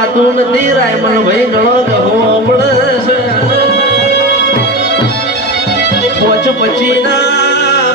થતું નથી રાયમલ ભાઈ ગળો ગહો પડે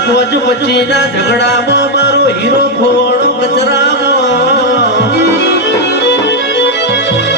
પોચ પછીના ઝઘડામાં મારો હીરો ખોણો કચરામાં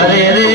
અરે રે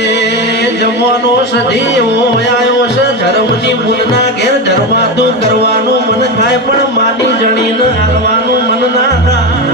જમવાનો સધી એવો આવ્યો છે ધર્મની મૂલના ઘેર ધર્માતું કરવાનું મન થાય પણ માની જણીને હાલવાનું મન ના થાય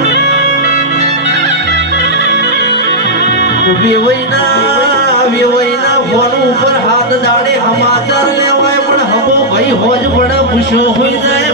વેવઈના ફોન ઉપર હાથ દાડે સમાચાર લેવાય પણ હમો ભાઈ હોજ પડે પૂછ્યો હોઈ જાય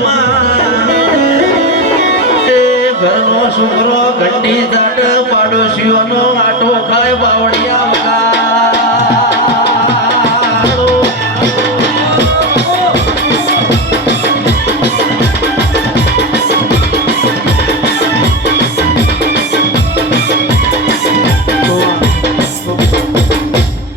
ઘરનો છોકરો ઘંટી દાડ પાડોશીઓનો આટો ખાય બાવળિયા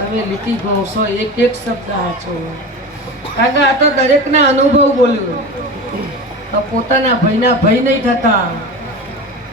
તમે લીટી ગો છો એક એક શબ્દ છો કારણ કે આ તો દરેકના અનુભવ બોલ્યો તો પોતાના ભાઈના ભય નહીં થતા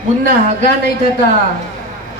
બુનના હગા નહીં થતા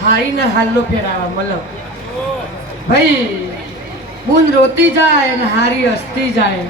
હારીના હાલ્લો ફેરાવા મતલબ ભાઈ બુન રોતી જાય અને હારી હસતી જાય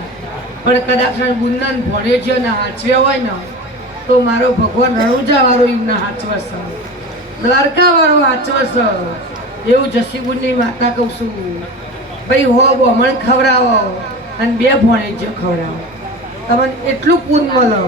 પણ કદાચ બુનના ભણે છે ને હાચવ્યા હોય ને તો મારો ભગવાન રણુજા વાળો એમને હાચવસ દ્વારકા વાળો હાચવસ એવું જસીબુનની માતા કહું છું ભાઈ હો બમણ ખવડાવો અને બે ભણે જો ખવડાવો તમને એટલું પૂન મળો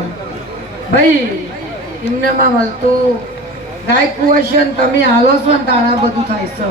ભાઈ એમનામાં મળતું ગાય કુવાશન તમે હાલો છો ને તાણા બધું થાય છે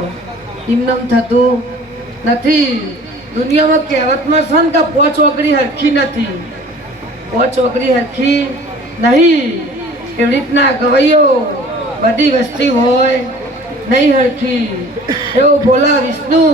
એમનામ થતું નથી દુનિયામાં કહેવતમાં છે ને કે પોચ ઓગળી હરખી નથી પોચ ઓગળી હરખી નહીં એવી રીતના ગવૈયો બધી વસ્તી હોય નહીં હરખી એવું બોલા વિષ્ણુ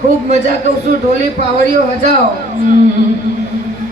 ખૂબ મજા કહું છું ઢોલી પાવડીઓ હજાઓ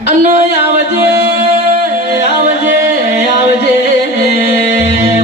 અન્નો આવજે આવજે આવજે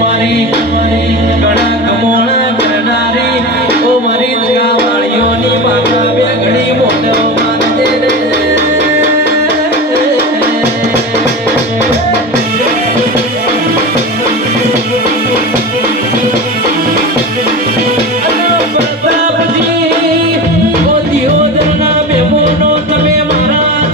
મારી ઘણા ગમોણા કરનારી ઓ મારી ગાવાળીઓની માતા બે ઘડી મોટો માનજે રે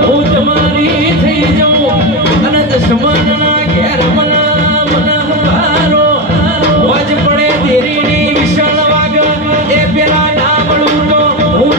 Oh